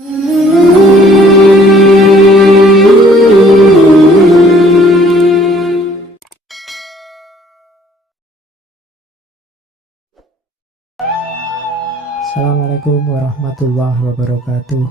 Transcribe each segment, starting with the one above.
Assalamualaikum warahmatullahi wabarakatuh.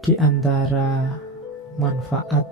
Di antara manfaat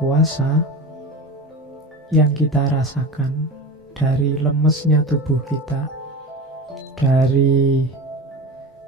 puasa yang kita rasakan dari lemesnya tubuh kita, dari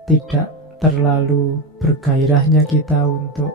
tidak terlalu bergairahnya kita untuk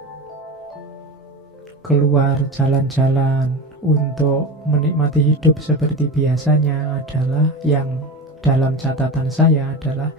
keluar jalan-jalan, untuk menikmati hidup seperti biasanya, adalah yang dalam catatan saya adalah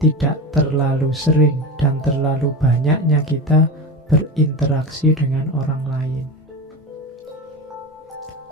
tidak terlalu sering dan terlalu banyaknya kita berinteraksi dengan orang lain.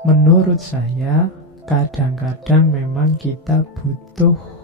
Menurut saya, kadang-kadang memang kita butuh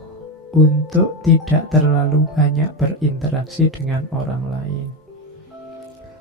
untuk tidak terlalu banyak berinteraksi dengan orang lain.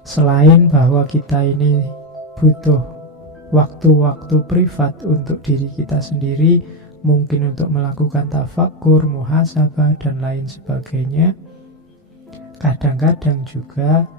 Selain bahwa kita ini butuh waktu-waktu privat untuk diri kita sendiri, mungkin untuk melakukan tafakkur, muhasabah, dan lain sebagainya. Kadang-kadang juga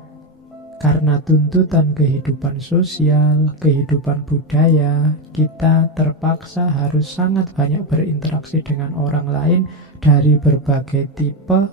karena tuntutan kehidupan sosial, kehidupan budaya, kita terpaksa harus sangat banyak berinteraksi dengan orang lain dari berbagai tipe,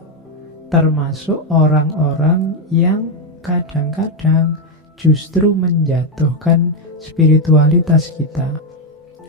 termasuk orang-orang yang kadang-kadang justru menjatuhkan spiritualitas kita,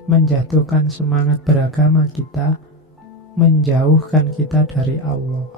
menjatuhkan semangat beragama kita, menjauhkan kita dari Allah,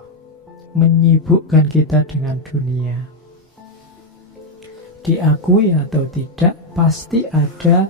menyibukkan kita dengan dunia. Diakui atau tidak, pasti ada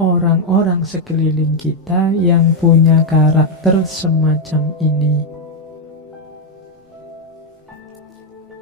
orang-orang sekeliling kita yang punya karakter semacam ini.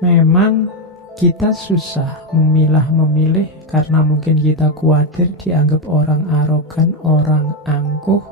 Memang kita susah memilah-memilih karena mungkin kita khawatir dianggap orang arogan, orang angkuh,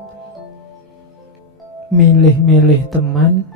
milih-milih teman.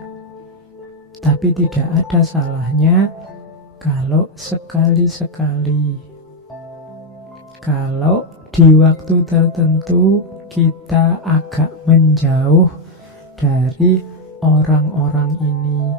Tapi tidak ada salahnya kalau sekali-sekali, kalau di waktu tertentu kita agak menjauh dari orang-orang ini.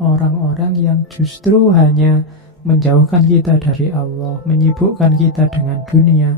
Orang-orang yang justru hanya menjauhkan kita dari Allah, menyibukkan kita dengan dunia,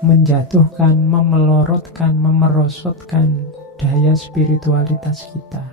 menjatuhkan, memelorotkan, memerosotkan daya spiritualitas kita.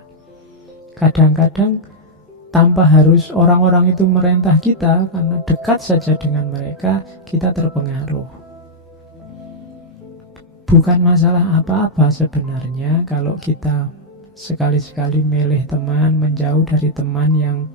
Kadang-kadang tanpa harus orang-orang itu merintah kita, karena dekat saja dengan mereka, kita terpengaruh. Bukan masalah apa-apa sebenarnya kalau kita sekali-sekali milih teman, menjauh dari teman yang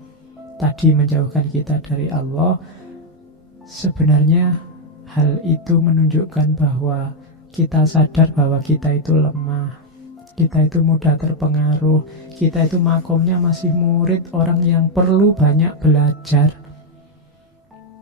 tadi menjauhkan kita dari Allah. Sebenarnya hal itu menunjukkan bahwa kita sadar bahwa kita itu lemah, kita itu mudah terpengaruh, kita itu makomnya masih murid, orang yang perlu banyak belajar,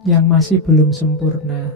yang masih belum sempurna.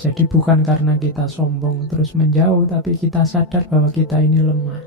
Jadi bukan karena kita sombong terus menjauh, tapi kita sadar bahwa kita ini lemah.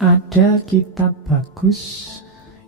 Ada kitab bagus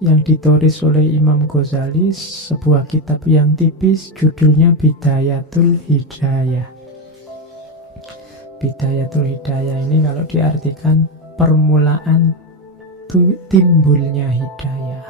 yang ditulis oleh Imam Ghazali, sebuah kitab yang tipis, judulnya Bidayatul Hidayah. Bidayatul Hidayah ini kalau diartikan permulaan timbulnya hidayah.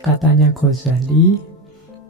Katanya Ghazali,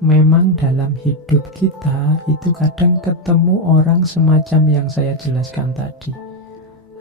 memang dalam hidup kita itu kadang ketemu orang semacam yang saya jelaskan tadi.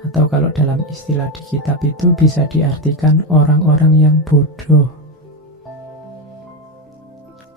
Atau kalau dalam istilah di kitab itu bisa diartikan orang-orang yang bodoh.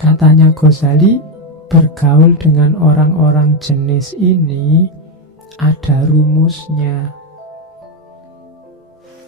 Katanya Ghazali, bergaul dengan orang-orang jenis ini ada rumusnya.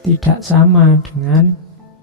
Tidak sama dengan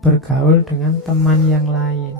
bergaul dengan teman yang lain.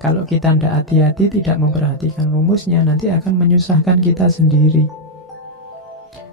Kalau kita tidak hati-hati, tidak memperhatikan rumusnya, nanti akan menyusahkan kita sendiri.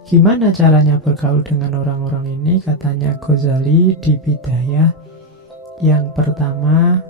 Gimana caranya bergaul dengan orang-orang ini? Katanya Ghazali di Bidayah, yang pertama,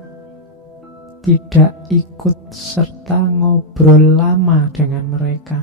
tidak ikut serta ngobrol lama dengan mereka.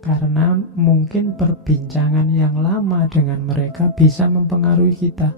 Karena mungkin perbincangan yang lama dengan mereka bisa mempengaruhi kita.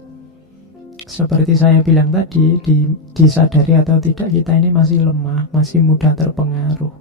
Seperti saya bilang tadi, disadari atau tidak, kita ini masih lemah, masih mudah terpengaruh.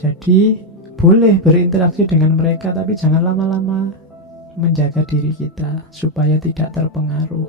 Jadi boleh berinteraksi dengan mereka, tapi jangan lama-lama. menjaga diri kita supaya tidak terpengaruh.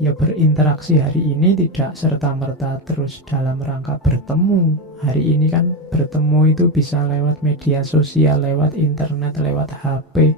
Ya berinteraksi hari ini tidak serta-merta terus dalam rangka bertemu. Hari ini kan bertemu itu bisa lewat media sosial, lewat internet, lewat HP.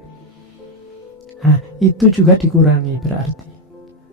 Nah, itu juga dikurangi berarti.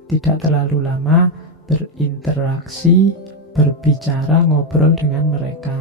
Tidak terlalu lama berinteraksi, berbicara, ngobrol dengan mereka.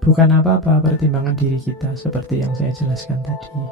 Bukan apa-apa pertimbangan diri kita seperti yang saya jelaskan tadi.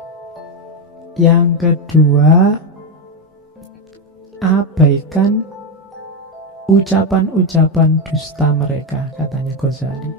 Yang kedua, abaikan ucapan-ucapan dusta mereka, katanya Ghazali.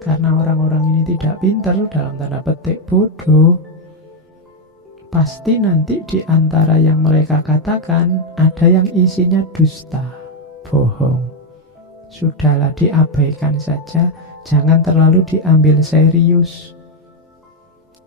Karena orang-orang ini tidak pintar, dalam tanda petik bodoh, pasti nanti di antara yang mereka katakan ada yang isinya dusta, bohong. Sudahlah, diabaikan saja, jangan terlalu diambil serius,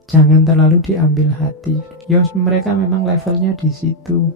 jangan terlalu diambil hati. Ya mereka memang levelnya di situ.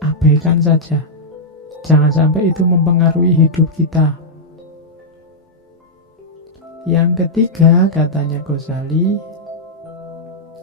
Abaikan saja, jangan sampai itu mempengaruhi hidup kita. Yang ketiga, katanya Ghazali,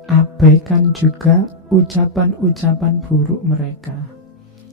abaikan juga ucapan-ucapan buruk mereka.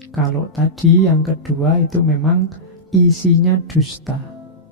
Kalau tadi yang kedua itu memang isinya dusta,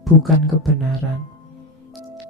bukan kebenaran.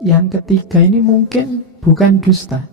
Yang ketiga ini mungkin bukan dusta,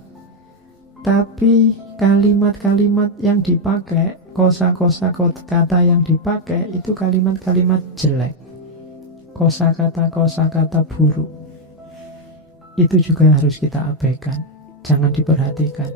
tapi kalimat-kalimat yang dipakai, kosa-kosa kata yang dipakai itu kalimat-kalimat jelek, kosa-kata buruk. Itu juga harus kita abaikan, jangan diperhatikan.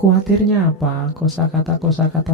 Khawatirnya apa? Kosakata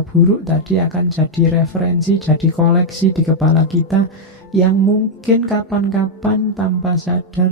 buruk tadi akan jadi referensi, jadi koleksi di kepala kita yang mungkin kapan-kapan tanpa sadar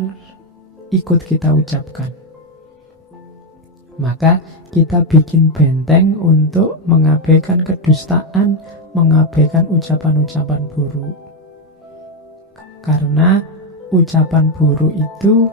ikut kita ucapkan. Maka kita bikin benteng untuk mengabaikan kedustaan, mengabaikan ucapan-ucapan buruk. Karena ucapan buruk itu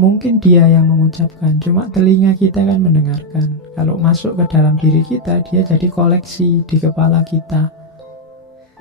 mungkin dia yang mengucapkan, cuma telinga kita kan mendengarkan. Kalau masuk ke dalam diri kita, dia jadi koleksi di kepala kita.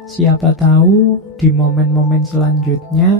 Siapa tahu di momen-momen selanjutnya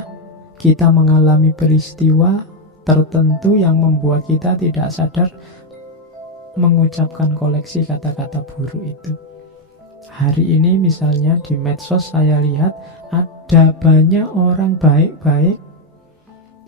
kita mengalami peristiwa tertentu yang membuat kita tidak sadar mengucapkan koleksi kata-kata buruk itu. Hari ini misalnya di medsos saya lihat ada banyak orang baik-baik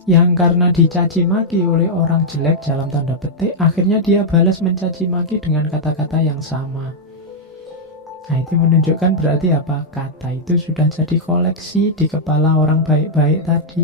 yang karena dicaci maki oleh orang jelek dalam tanda petik, akhirnya dia balas mencaci maki dengan kata-kata yang sama. Nah, itu menunjukkan berarti apa? Kata itu sudah jadi koleksi di kepala orang baik-baik tadi.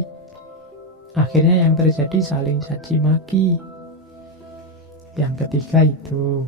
Akhirnya yang terjadi saling caci maki. Yang ketiga itu.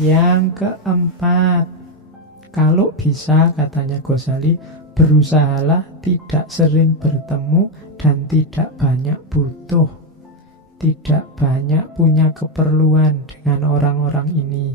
Yang keempat, kalau bisa, katanya Ghazali, berusahalah tidak sering bertemu dan tidak banyak butuh, tidak banyak punya keperluan dengan orang-orang ini.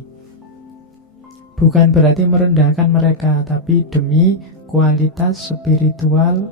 Bukan berarti merendahkan mereka, tapi demi kualitas spiritual,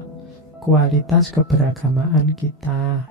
kualitas keberagamaan kita.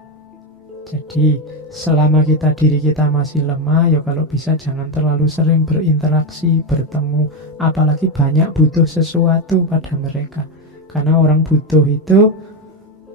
Jadi selama diri kita masih lemah, ya kalau bisa jangan terlalu sering berinteraksi, bertemu, apalagi banyak butuh sesuatu pada mereka. Karena orang butuh itu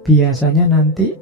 biasanya nanti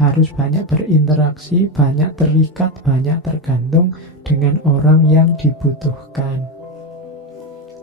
harus banyak berinteraksi, banyak terikat, banyak tergantung dengan orang yang dibutuhkan.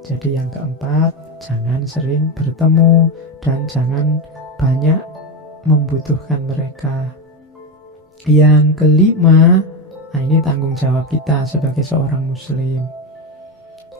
Jadi yang keempat, jangan sering bertemu dan jangan banyak membutuhkan mereka. Yang kelima, nah ini tanggung jawab kita sebagai seorang muslim,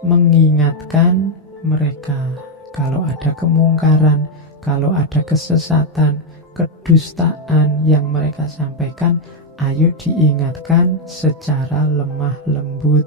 mengingatkan mereka kalau ada kemungkaran, kalau ada kesesatan, kedustaan yang mereka sampaikan, ayo diingatkan secara lemah lembut.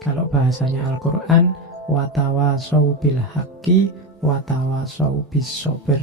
Kalau bahasanya Al-Quran, watawasau bil haqqi watawasau bis sabr.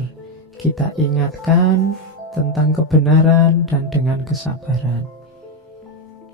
Kita ingatkan tentang kebenaran dan dengan kesabaran.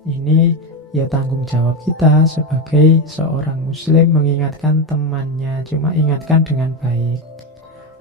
Ini ya tanggung jawab kita sebagai seorang muslim mengingatkan temannya, cuma ingatkan dengan baik.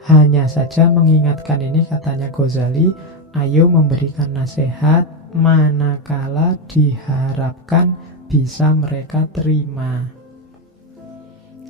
Hanya saja mengingatkan ini, katanya Ghazali, ayo memberikan nasihat manakala diharapkan bisa mereka terima.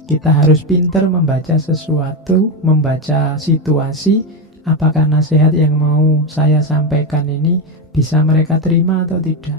Kita harus pintar membaca sesuatu, membaca situasi. Apakah nasihat yang mau saya sampaikan ini Bisa mereka terima atau tidak?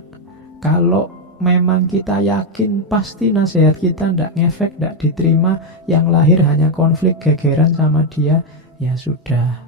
Kalau memang kita yakin pasti nasihat kita tidak ngefek, tidak diterima, yang lahir hanya konflik, gegeran sama dia, ya sudah.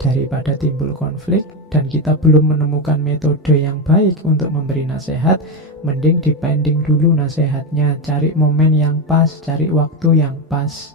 Daripada timbul konflik dan kita belum menemukan metode yang baik untuk memberi nasihat, mending dipending dulu nasihatnya, cari momen yang pas, cari waktu yang pas.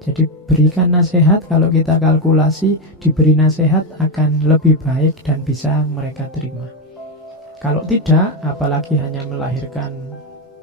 Jadi berikan nasihat, kalau kita kalkulasi, diberi nasihat akan lebih baik dan bisa mereka terima. Kalau tidak, apalagi hanya melahirkan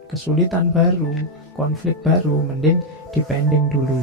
kesulitan baru, konflik baru, mending dipending dulu.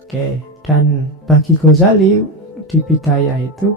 Oke, dan bagi Ghazali di Bidayah itu,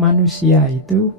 manusia itu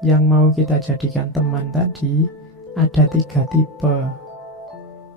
yang mau kita jadikan teman tadi ada 3 tipe.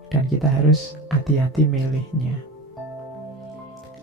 Dan kita harus hati-hati milihnya.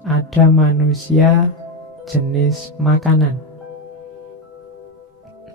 Ada manusia jenis makanan.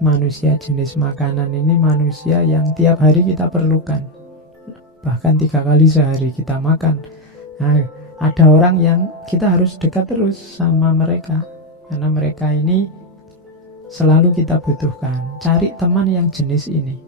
Manusia jenis makanan ini manusia yang tiap hari kita perlukan. Bahkan 3 kali sehari kita makan. Nah, ada orang yang kita harus dekat terus sama mereka. Karena mereka ini selalu kita butuhkan. Cari teman yang jenis ini.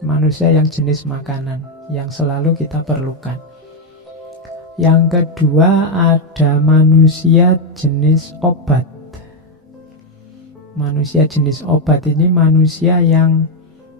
Manusia yang jenis makanan, yang selalu kita perlukan. Yang kedua, ada manusia jenis obat. Manusia jenis obat ini manusia yang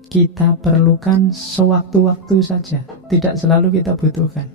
kita perlukan sewaktu-waktu saja, tidak selalu kita butuhkan.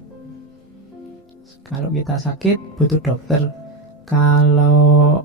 Kalau kita sakit, butuh dokter. Kalau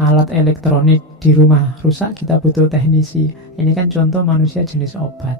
alat elektronik di rumah rusak, kita butuh teknisi. Ini kan contoh manusia jenis obat.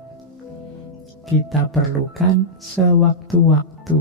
Kita perlukan sewaktu-waktu.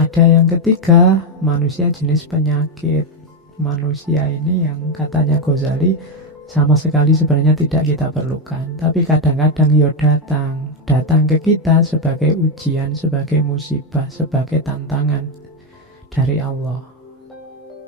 Ada yang ketiga, manusia jenis penyakit. Manusia ini yang katanya Ghazali sama sekali sebenarnya tidak kita perlukan, tapi kadang-kadang datang ke kita sebagai ujian, sebagai musibah, sebagai tantangan dari Allah,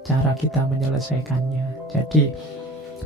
cara kita menyelesaikannya. Jadi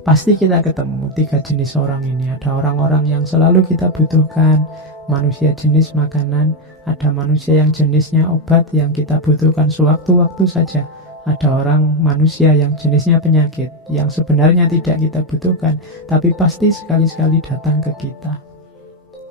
pasti kita ketemu 3 jenis orang ini. Ada orang-orang yang selalu kita butuhkan, manusia jenis makanan. Ada manusia yang jenisnya obat, yang kita butuhkan sewaktu-waktu saja. Ada orang manusia yang jenisnya penyakit, yang sebenarnya tidak kita butuhkan, tapi pasti sekali-sekali datang ke kita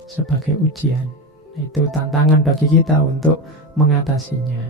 sebagai ujian. Itu tantangan bagi kita untuk mengatasinya.